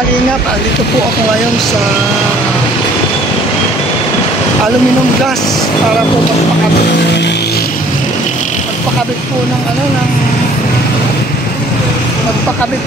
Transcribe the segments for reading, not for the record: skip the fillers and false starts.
kalingap, andito po ako ngayon sa aluminum glass para po magpakabit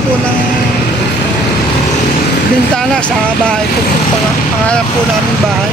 po ng bintana sa bahay ko. Pangarap po namin bahay.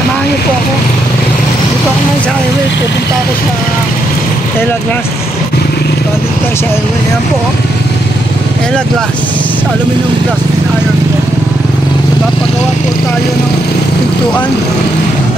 Samahan niyo po ako. Dito ako ngayon sa highway. Pupunta ako sa Ella Glass. So, dito tayo sa highway. Yan po. Ella Glass. Aluminum glass and iron. So, napagawa po tayo ng pintuan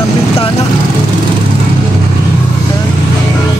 ng bintana.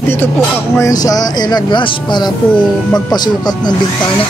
Dito po ako ngayon sa Ella Glass para po magpasukat ng bintana.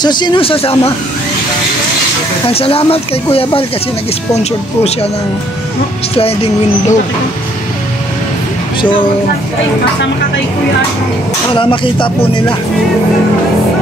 So, sino sasama? Ang salamat kay Kuya Bal kasi nag-sponsor po siya ng sliding window. So, kasama ka kay Kuya para makita po nila.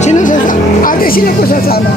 Sino sasama? Ate, sino po sasama?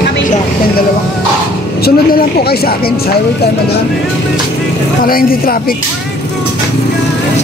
Kami. Siya, yung dalawa. Sunod na lang po kayo sa akin. Sa highway tayo madaan. Para hindi traffic.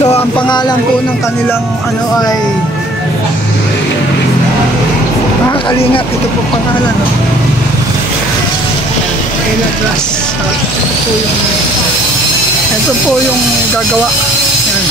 So, ang pangalan po ng kanilang ay mga kalingap. Ito po pangalan. Ella Glass. Ito po yung gagawa. Yan.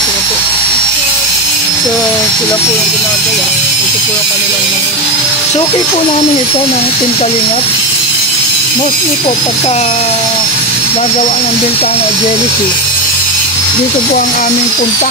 Sila po. So, sila po yung ginagawa. Ito po yung kanilang mga. Suki po namin ito ng Team Kalingap. Mostly po pagka gagawa ng bintana o jellyfish, dito po ang aming punta.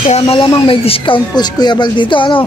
Kaya malamang may discount po si Kuya Bal dito. Ano?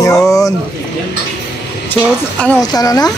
Yun. So, tara na?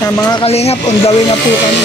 Mga kalingap, on the way na po kami.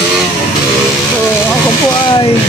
So, ako po ay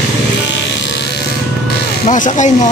masakay na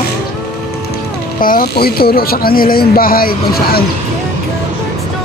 para po ituro sa kanila yung bahay kung saan.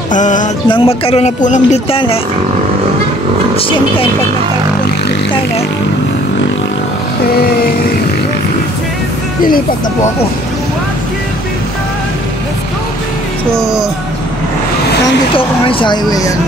At nang magkaroon na po ng bintana, same time pag magkaroon po ng bintana, nilipat na po ako. So, nandito ako ngayon sa highway yan.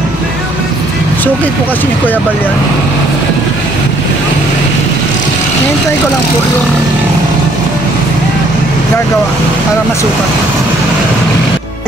Suki po kasi ni Kuya Bal yan. Nihintay ko lang po yung gagawa para masukat.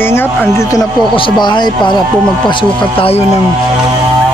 Ingap, andito na po ako sa bahay para po magpasukat tayo ng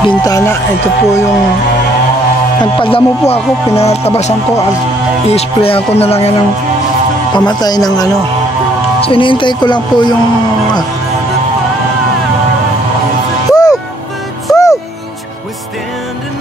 bintana. Ito po yung nagpadamo po ako, pinatabasan ko at i-sprayan ko na lang yan ng pamatay ng So, inihintay ko lang po yung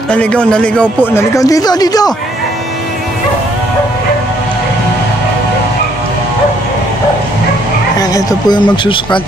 naligaw po, dito. Ayan, ito po yung magsusukat.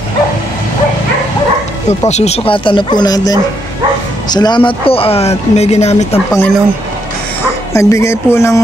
So, pasusukatan na po natin. Salamat po at may ginamit ng Panginoon. Nagbigay po ng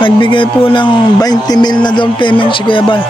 Nagbigay po ng 20 mil na down payment si Kuya Bal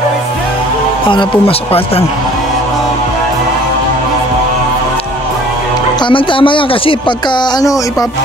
para po masukatan. Tama-tama yan kasi pagka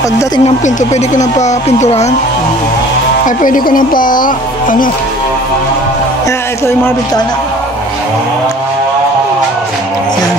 pagdating ng pinto, pwede ko na pa pinturahan. Ay pwede ko na pa ito yung mga bintana. Yan.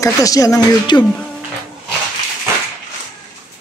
Katas yan ng YouTube.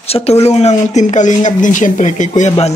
Sa tulong ng Team Kalingap din siyempre kay Kuya Bal.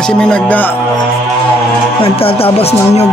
Kasi may nagtatabas ng nyug.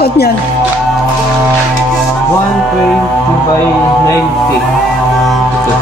sukat niyan? 120 by 90. Ito.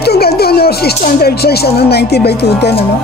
Ito ganito, no? Standard size, ano? 90 by 210, ano?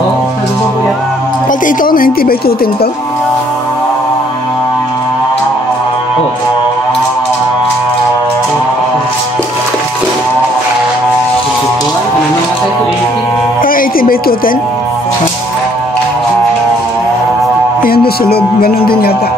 Oo, ano ba po yan? Pati ito, 90 by 210 to. Oo. Ah, 80 by 210? Ayan doon sa loob, ganun din yata.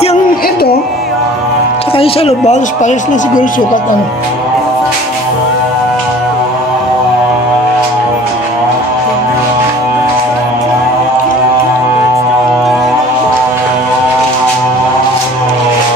Yung ito, saka yung sa loob, halos pares lang siguro sukat, ano.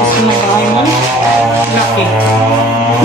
Gusto mo bahay mo? Laki.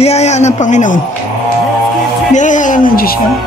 Biyayaan ng Panginoon. Biyayaan ng Diyos yan.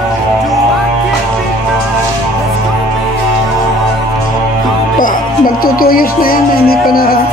Magto 2 years na yan, hindi pa na.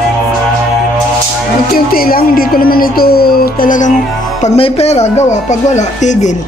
Unti-unti lang, hindi ko naman ito talagang, pag may pera, gawa, pag wala, tigil.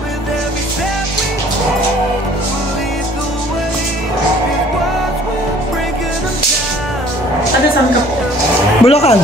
Ano, saan ka po? Bulacan.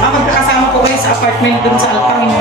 Magkakasama po kayo sa apartment dun sa Alpang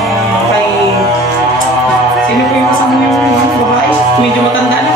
kay... Sino po yung kasama niyo yung babae? Medyo matanda na.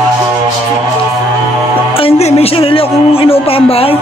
Ay hindi, may sarili akong inuupahang bahay.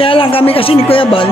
Kaya lang kami kasi ni Kuya Bal,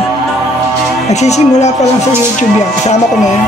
nagsisimula pa lang sa YouTube yan. Kasama ko na yun.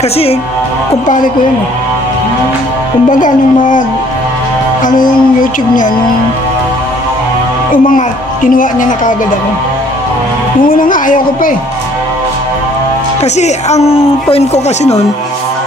Kasi, kumpare ko yun eh. Kumbaga, nung ano yung YouTube niya, nung umangat, kinuha niya na kagad ako. Nung una nga, ayaw ko pa eh. Kasi, ang point ko kasi noon,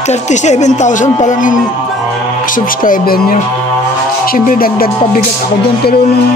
37,000 pa lang yung subscriber niya. Siyempre, dagdag pabigat ako doon. Pero nung,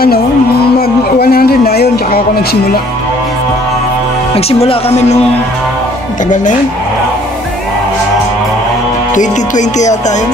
mag 100 na yun, tsaka ako nagsimula. Nagsimula kami nung, tagal na yun. 2020 yata yun.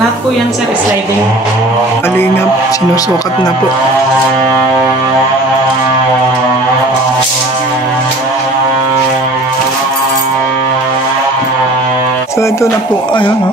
Lahat po yan, sir, sliding. Alingap, sinusukat na po. So ito na po, ayun o.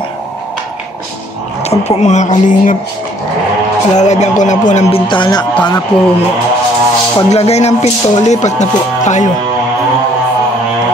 Ito po mga kalingap. Lalagyan ko na po ng bintana para po paglagay ng pinto, lipat na po tayo.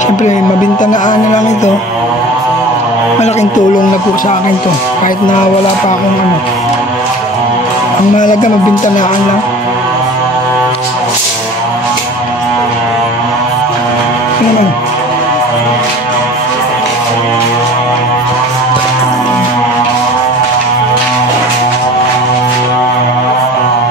Siyempre, mabintanaan na lang ito. Malaking tulong na po sa akin to. Kahit na wala pa akong ano. Ang mahalaga, mabintanaan lang. Ano naman?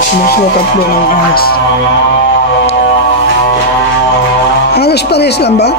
Sinusukat po ng ahas. Halos pares lang ba?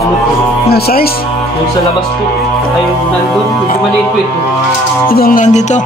Ano po? Na size? Yung sa labas po. Ay, nandun. Medyo maliit po ito. Itong nandito.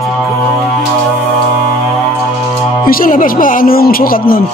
Yung sa labas ba, ano yung sukat nun?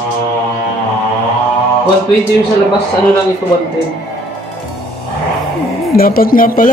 120 yung sa labas. Ano lang ito, 110. Dapat nga pala,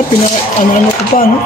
ano ko pa, no?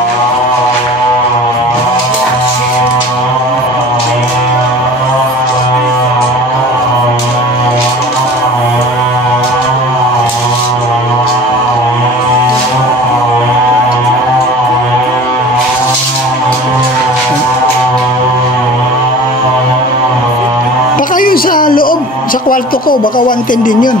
Baka yun sa loob, sa kwarto ko, baka 110 din yun.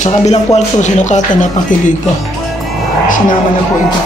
Sa kabilang kwarto, sinukatan na pati dito. Sinama na po ito.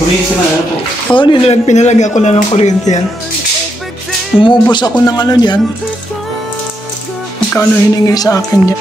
Kuryente na ano po. Oo, pinalagyan ko na ng kuryente yan. Umubos ako ng ano dyan. Magkano hiningi sa akin dyan?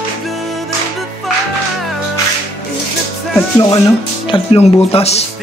Tatlong butas.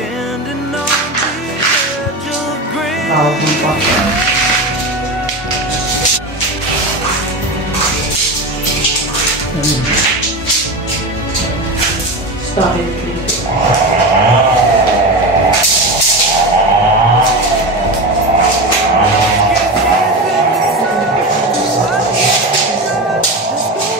Stop it.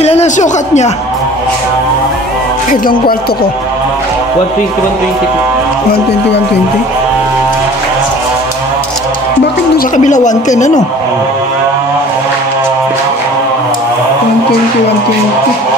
Ilan ang sukat niya? Itong kwarto ko. 120, 120 po. 120, 120. Bakit doon sa kabila 110, ano? 120, 120.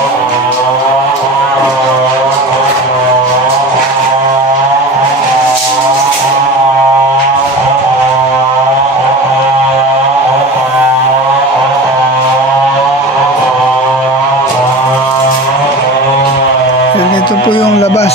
Ito po yung labas,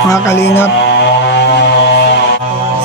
mga kalingap.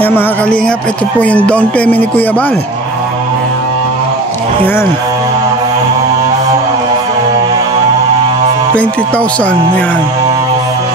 Yan mga kalingap, ito po yung down payment ni Kuya Bal. Yan, 20,000. Yan,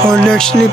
order slip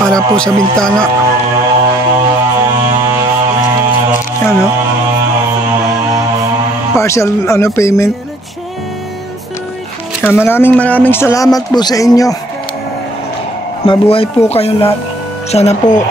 para po sa bintana. Yan, no? Partial payment. Maraming salamat po sa inyo. Mabuhay po kayong lahat. Sana po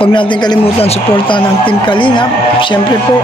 huwag natin kalimutan suportahan ang Team Kalingap. Siyempre po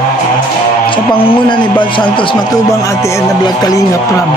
sa pangunguna ni Bal Santos Matubang, Ate Edna Vlog Kalingap Ram.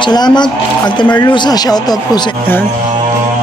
Salamat Ate Marlusa, shoutout po sa inyo.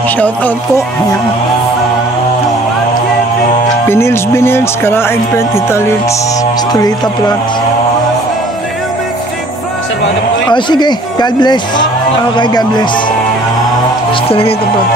Shoutout po. Ayan. Binils, Karaig Pet, Italits, Stolita Prats. Oh, sige. God bless. Okay, God bless. Straight up.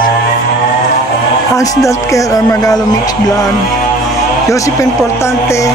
Hans Datker, Armagalo Mix Vlog. Joseph Importante.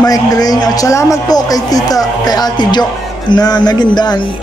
Mike Grain. At salamat po kay Ate Jo na naging daan.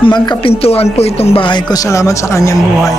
Magkapintuan po itong bahay ko. Salamat sa kanyang buhay.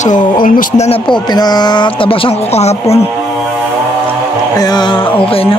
So, almost na po. Pinatabasan ko kahapon. Kaya, okay na.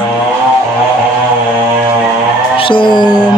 So,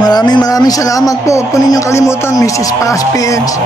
maraming salamat po. Huwag po ninyong kalimutan, Mrs. Paspins.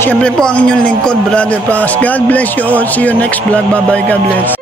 Siyempre po ang inyong lingkod, Brother Pas. God bless you all. See you next vlog. Bye-bye. God bless.